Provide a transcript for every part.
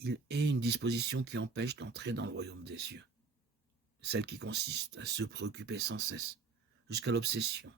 il est une disposition qui empêche d'entrer dans le royaume des cieux, celle qui consiste à se préoccuper sans cesse, jusqu'à l'obsession,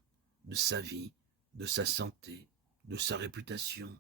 de sa vie, de sa santé, de sa réputation,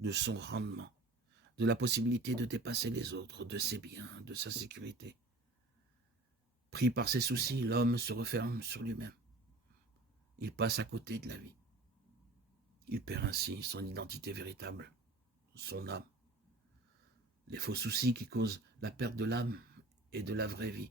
de son rendement, de la possibilité de dépasser les autres, de ses biens, de sa sécurité. Pris par ses soucis, l'homme se referme sur lui-même. Il passe à côté de la vie. Il perd ainsi son identité véritable, son âme. Les faux soucis qui causent la perte de l'âme et de la vraie vie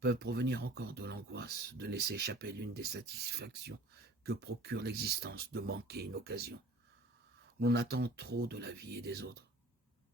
peuvent provenir encore de l'angoisse de laisser échapper l'une des satisfactions que procure l'existence de manquer une occasion. L'on attend trop de la vie et des autres.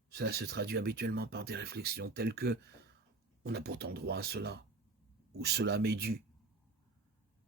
Cela se traduit habituellement par des réflexions telles que « on a pourtant droit à cela » ou « cela m'est dû ».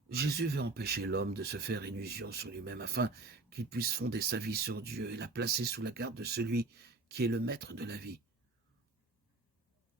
Jésus veut empêcher l'homme de se faire illusion sur lui-même afin qu'il puisse fonder sa vie sur Dieu et la placer sous la garde de celui qui est le maître de la vie.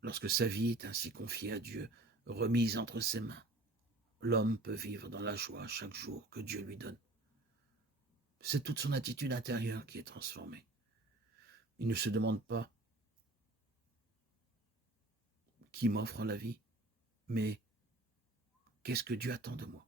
Lorsque sa vie est ainsi confiée à Dieu, remise entre ses mains, l'homme peut vivre dans la joie chaque jour que Dieu lui donne. C'est toute son attitude intérieure qui est transformée. Il ne se demande pas qui m'offre la vie, mais qu'est-ce que Dieu attend de moi?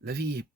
La vie est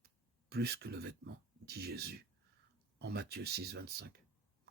plus que le vêtement, dit Jésus en Matthieu 6, 25.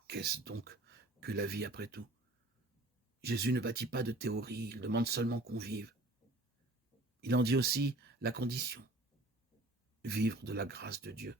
Qu'est-ce donc que la vie après tout? Jésus ne bâtit pas de théorie, il demande seulement qu'on vive. Il en dit aussi la condition, vivre de la grâce de Dieu,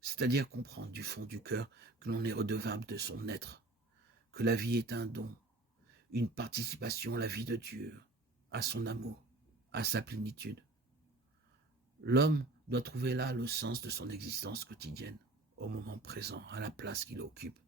c'est-à-dire comprendre du fond du cœur que l'on est redevable de son être, que la vie est un don, une participation à la vie de Dieu, à son amour, à sa plénitude. L'homme doit trouver là le sens de son existence quotidienne, au moment présent, à la place qu'il occupe.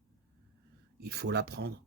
Il faut l'apprendre,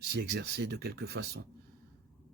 s'y exercer de quelque façon.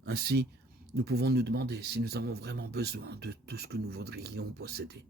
Ainsi, nous pouvons nous demander si nous avons vraiment besoin de tout ce que nous voudrions posséder,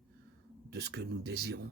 de ce que nous désirons.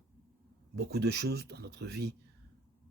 Beaucoup de choses dans notre vie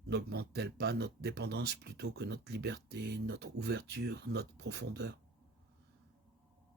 n'augmentent-elles pas notre dépendance plutôt que notre liberté, notre ouverture, notre profondeur?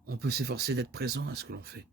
On peut s'efforcer d'être présent à ce que l'on fait.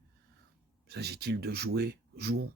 S'agit-il de jouer? Jouons.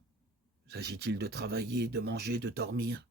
S'agit-il de travailler, de manger, de dormir?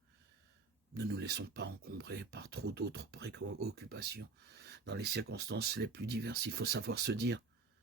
Ne nous laissons pas encombrer par trop d'autres préoccupations. Dans les circonstances les plus diverses, il faut savoir se dire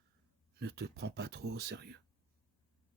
« Ne te prends pas trop au sérieux ».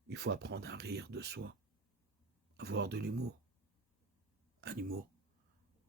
Il faut apprendre à rire de soi, avoir de l'humour, un humour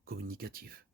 communicatif.